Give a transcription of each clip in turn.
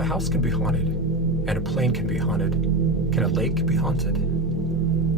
a house can be haunted, and a plane can be haunted, can a lake be haunted?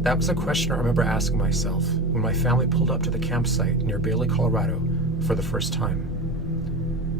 That was a question I remember asking myself when my family pulled up to the campsite near Bailey, Colorado for the first time.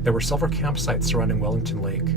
There were several campsites surrounding Wellington Lake,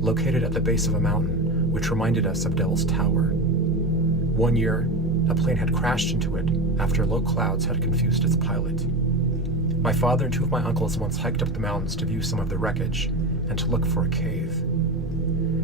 located at the base of a mountain, which reminded us of Devil's Tower. One year, a plane had crashed into it after low clouds had confused its pilot. My father and two of my uncles once hiked up the mountains to view some of the wreckage and to look for a cave.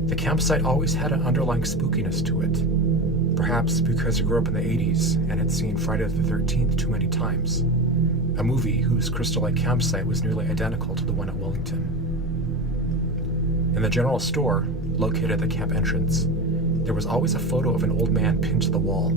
The campsite always had an underlying spookiness to it, perhaps because I grew up in the 80s and had seen Friday the 13th too many times, a movie whose Crystal Lake campsite was nearly identical to the one at Wellington. In the general store, located at the camp entrance, there was always a photo of an old man pinned to the wall.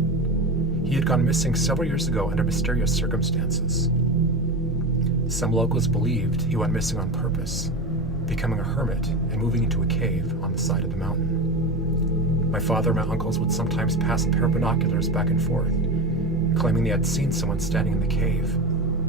He had gone missing several years ago under mysterious circumstances. Some locals believed he went missing on purpose, becoming a hermit and moving into a cave on the side of the mountain. My father and my uncles would sometimes pass a pair of binoculars back and forth, claiming they had seen someone standing in the cave,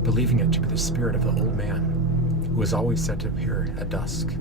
believing it to be the spirit of the old man, who was always said to appear at dusk.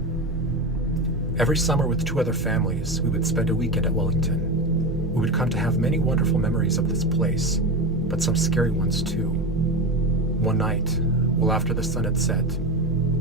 Every summer with two other families, we would spend a weekend at Wellington. We would come to have many wonderful memories of this place, but some scary ones too. One night, well after the sun had set,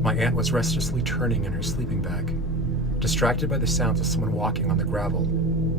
my aunt was restlessly turning in her sleeping bag. Distracted by the sounds of someone walking on the gravel,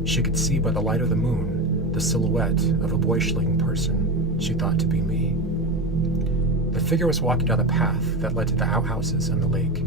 she could see by the light of the moon the silhouette of a boyish-looking person she thought to be me. The figure was walking down the path that led to the outhouses and the lake.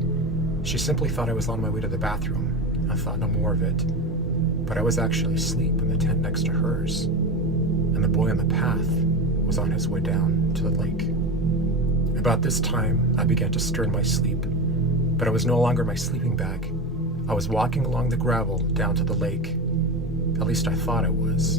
She simply thought I was on my way to the bathroom and thought no more of it. But I was actually asleep in the tent next to hers, and the boy on the path was on his way down to the lake. About this time, I began to stir in my sleep, but I was no longer in my sleeping bag. I was walking along the gravel down to the lake. At least I thought I was.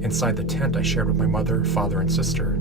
Inside the tent I shared with my mother, father, and sister,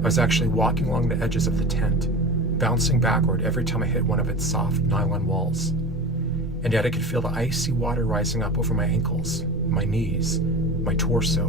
I was actually walking along the edges of the tent, bouncing backward every time I hit one of its soft nylon walls. And yet I could feel the icy water rising up over my ankles, my knees, my torso,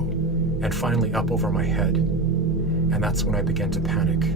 and finally up over my head. And that's when I began to panic.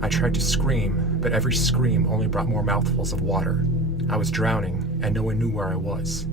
I tried to scream, but every scream only brought more mouthfuls of water. I was drowning, and no one knew where I was.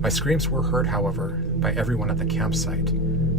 My screams were heard, however, by everyone at the campsite.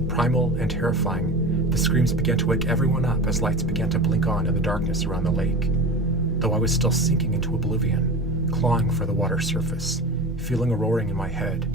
Primal and terrifying, the screams began to wake everyone up as lights began to blink on in the darkness around the lake. Though I was still sinking into oblivion, clawing for the water surface, feeling a roaring in my head,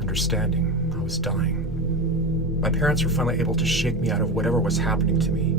understanding I was dying. My parents were finally able to shake me out of whatever was happening to me,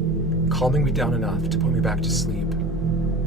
calming me down enough to put me back to sleep.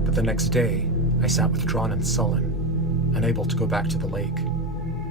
But the next day, I sat withdrawn and sullen, unable to go back to the lake.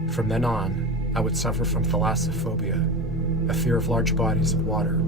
From then on, I would suffer from thalassophobia, a fear of large bodies of water.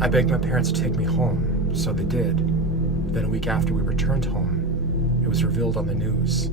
I begged my parents to take me home, so they did. Then a week after we returned home, it was revealed on the news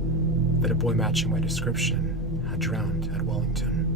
that a boy matching my description had drowned at Wellington.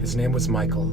His name was Michael,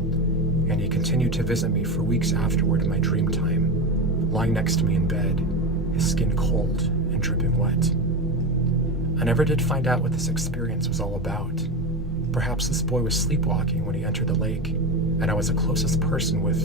and he continued to visit me for weeks afterward in my dream time, lying next to me in bed, his skin cold and dripping wet. I never did find out what this experience was all about. Perhaps this boy was sleepwalking when he entered the lake, and I was the closest person with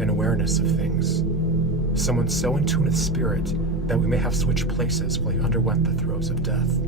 an awareness of things. Someone so in tune with spirit that we may have switched places while he underwent the throes of death.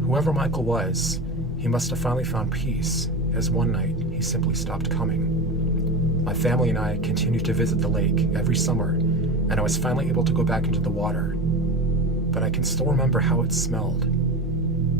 Whoever Michael was, he must have finally found peace, as one night he simply stopped coming. My family and I continued to visit the lake every summer, and I was finally able to go back into the water. But I can still remember how it smelled,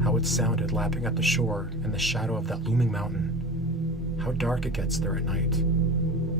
how it sounded lapping at the shore in the shadow of that looming mountain, how dark it gets there at night,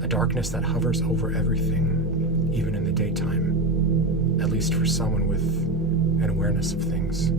a darkness that hovers over everything, even in the daytime, at least for someone with an awareness of things.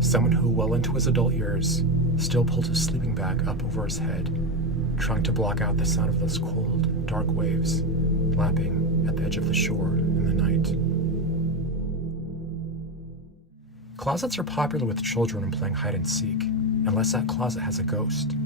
Someone who, well into his adult years, still pulled his sleeping bag up over his head, trying to block out the sound of those cold, dark waves lapping at the edge of the shore in the night. Closets are popular with children when playing hide and seek, unless that closet has a ghost.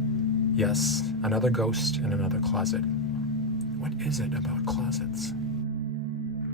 Yes, another ghost in another closet. What is it about closets?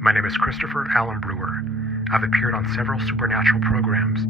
My name is Christopher Allen Brewer. I've appeared on several supernatural programs.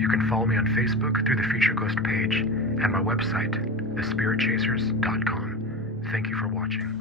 You can follow me on Facebook through the Feature Ghost page and my website, thespiritchasers.com. Thank you for watching.